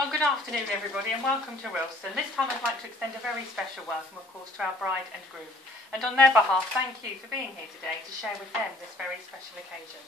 Well, good afternoon everybody and welcome to Wilson. This time I'd like to extend a very special welcome, of course, to our bride and groom. And on their behalf, thank you for being here today to share with them this very special occasion.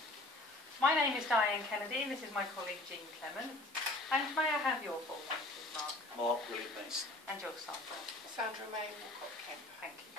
My name is Diane Kennedy and this is my colleague Jean Clement. And may I have your full name, please, Mark? Mark William Mayson. And your Sandra? Sandra May Walcott Kemp. Thank you.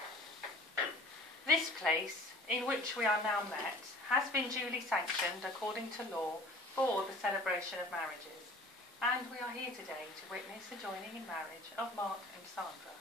This place, in which we are now met, has been duly sanctioned according to law for the celebration of marriages. And we are here today to witness the joining in marriage of Mark and Sandra.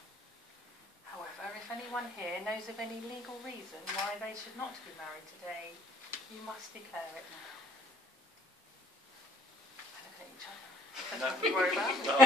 However, if anyone here knows of any legal reason why they should not be married today, you must declare it now. And look at each other. There's nothing to worry about. No.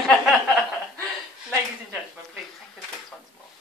Ladies and gentlemen, please take your seats once more.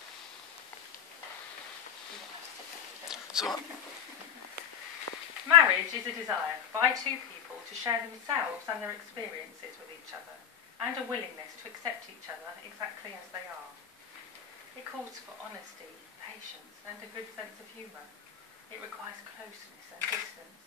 Marriage is a desire by two people to share themselves and their experiences with each other, and a willingness to accept each other exactly as they are. It calls for honesty, patience, and a good sense of humour. It requires closeness and distance.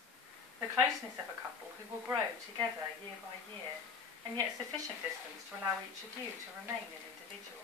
The closeness of a couple who will grow together year by year, and yet sufficient distance to allow each of you to remain an individual.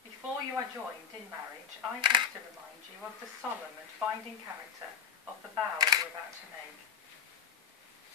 Before you are joined in marriage, I have to remind you of the solemn and binding character of the vows you're about to make.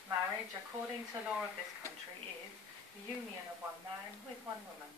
Marriage, according to the law of this country, is the union of one man with one woman,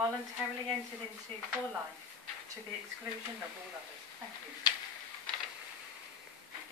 voluntarily entered into for life, to the exclusion of all others. Thank you.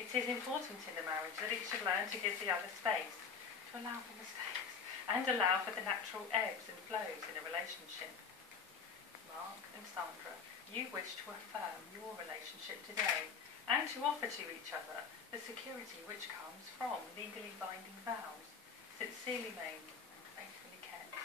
It is important in the marriage that each should learn to give the other space, to allow for mistakes, and allow for the natural ebbs and flows in a relationship. Mark and Sandra, you wish to affirm your relationship today, and to offer to each other the security which comes from legally binding vows, sincerely made and faithfully kept.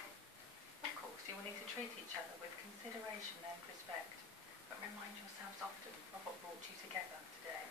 Of course, you will need to treat each other with consideration and respect, but remind yourselves often of what brought you together today.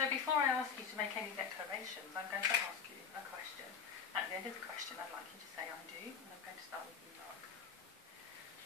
So before I ask you to make any declarations, I'm going to ask you a question. At the end of the question, I'd like you to say I do, and I'm going to start with you, Mark.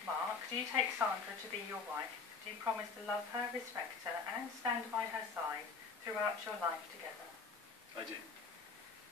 Mark, do you take Sandra to be your wife? Do you promise to love her, respect her, and stand by her side throughout your life together? I do.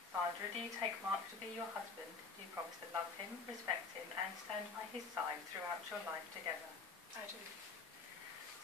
Sandra, do you take Mark to be your husband? Do you promise to love him, respect him, and stand by his side throughout your life together? I do.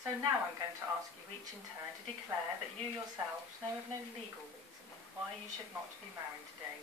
So now I'm going to ask you each in turn to declare that you yourselves know of no legal reason why you should not be married today,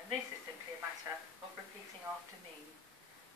and this is simply a matter of repeating after me.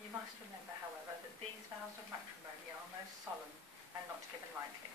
You must remember, however, that these vows of matrimony are most solemn and not given lightly.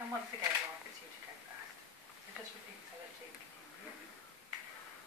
And once again, Mark, it's you to go first. So just repeat so that Jean can hear you.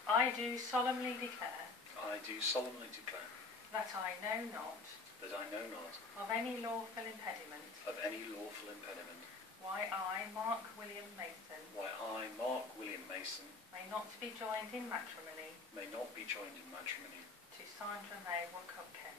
I do solemnly declare. I do solemnly declare. That I know not. That I know not. Of any lawful impediment. Of any lawful impediment. Why I, Mark William Mayson. Why I, Mark William Mayson. May not be joined in matrimony. May not be joined in matrimony. To Sandra May Walcott Kemp.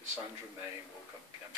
To Sandra May Walcott Kemp.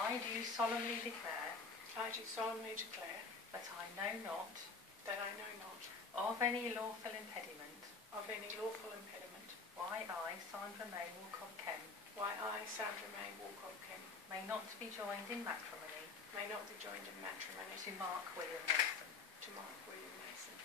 I do solemnly declare. I do solemnly declare. That I know not. That I know not. Of any lawful impediment. Of any lawful impediment. Why I, Sandra May Walcott Kemp. Why I, Sandra May Walcott Kemp. May not be joined in matrimony. May not be joined in matrimony. To Mark William Mayson. To Mark William Mayson.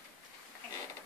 Thank you.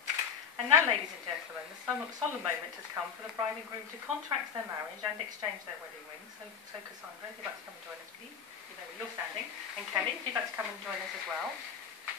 And now, ladies and gentlemen, the solemn moment has come for the bride and groom to contract their marriage and exchange their wedding rings. So Cassandra, if you'd like to come and join us, please. You know where you're standing. And Kelly, if you'd like to come and join us as well.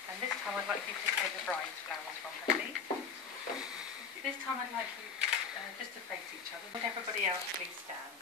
And this time I'd like you to take the bride's flowers from her, please. This time I'd like you just to face each other. Would everybody else please stand?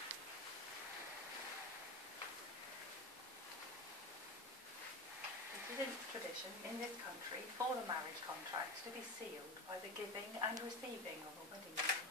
It is tradition in this country for the marriage contract to be sealed by the giving and receiving of a wedding ring,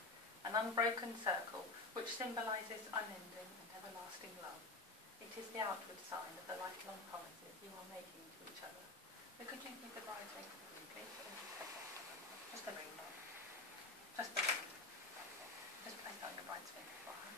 an unbroken circle which symbolises unending and everlasting love. It is the outward sign of the lifelong promises you are making to each other. So could you give the bride's ring to the ring, please? Just the ring, Mark. Just the ring. Just place that on your bride's finger for her.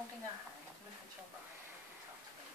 Holding her hand, look at your bride and repeat after me.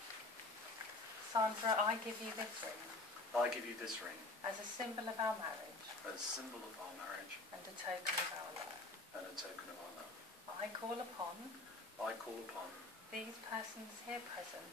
Sandra, I give you this ring. I give you this ring. As a symbol of our marriage. As a symbol of our marriage. And a token of our love. And a token of our love. I call upon. I call upon these persons here present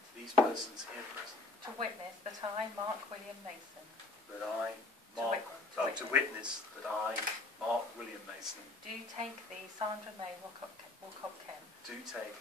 to witness that I, Mark William Mayson, to witness that I, Mark William Mayson, do take thee, Sandra May Walcott Kemp, do take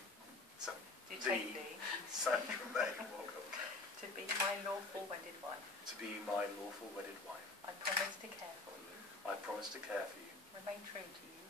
thee Sandra May Walcott Kemp, to be my lawful wedded wife. to be my lawful wedded wife. I promise to care for you, I promise to care for you, remain true to you,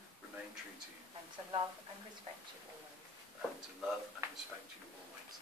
and to love and respect you always. and to love and respect you always.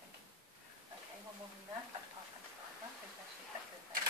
Thank you. Okay, one more thing there. I'd pass that to Sandra, who's going to be second then.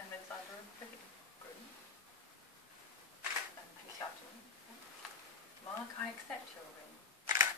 And then Sandra, pretty good. And please shout to me. Mark, I accept your ring,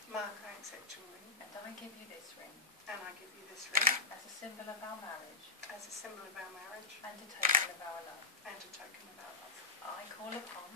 Mark, I accept your ring, and I give you this ring and I give you this ring as a symbol of our marriage as a symbol of our marriage and a token of our love. and a token of our love. I call upon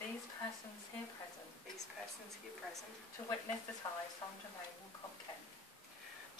These persons here present to witness that I, Sandra May Walcott Kemp,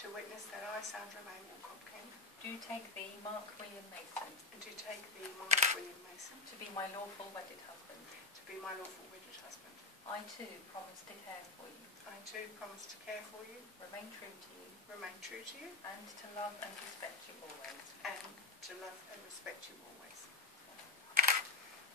to witness that I, Sandra May Walcott Kemp, do take thee, Mark William Mayson, do take thee, Mark William Mayson, to be my lawful wedded husband. to be my lawful wedded husband. I too promise to care for you, I too promise to care for you, remain true to you, remain true to you, and to love and respect you always. and to love and respect you always.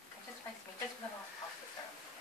Okay, just face me, just for the last part of the ceremony.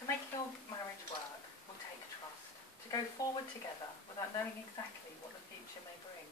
To make your marriage work will take trust. To go forward together without knowing exactly what the future may bring.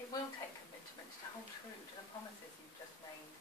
It will take commitment to hold true to the promises you've just made.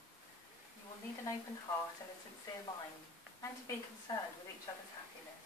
You will need an open heart and a sincere mind, and to be concerned with each other's happiness.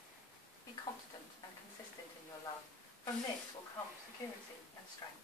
Be constant and consistent in your love. From this will come security and strength.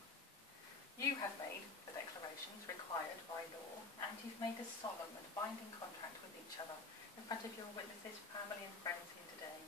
You have made the declarations required by law, and you've made a solemn and binding contract with each other in front of your witnesses, family and friends here today.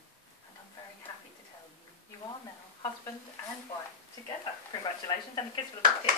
And I'm very happy to tell you, you are now husband and wife together. Congratulations, and a kiss for the bucket.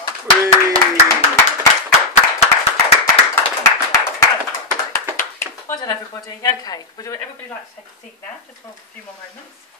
Well done, everybody. Okay, would everybody like to take a seat now, just for a few more moments?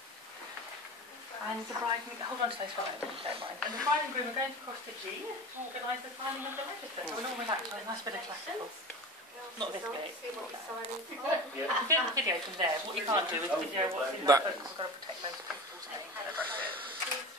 And the bride, hold on to those phones, don't mind. And the bride and groom are going to cross the G to organise the signing of the register. So we'll all relax on a nice bit of clapping. Not this bit. Video from there. What you can't do is video what's in the book, because we've got to protect those people's names and addresses.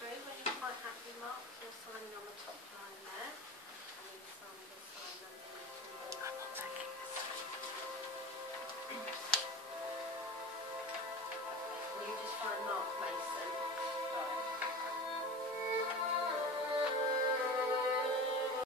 When you're quite happy, Mark, you're signing on the top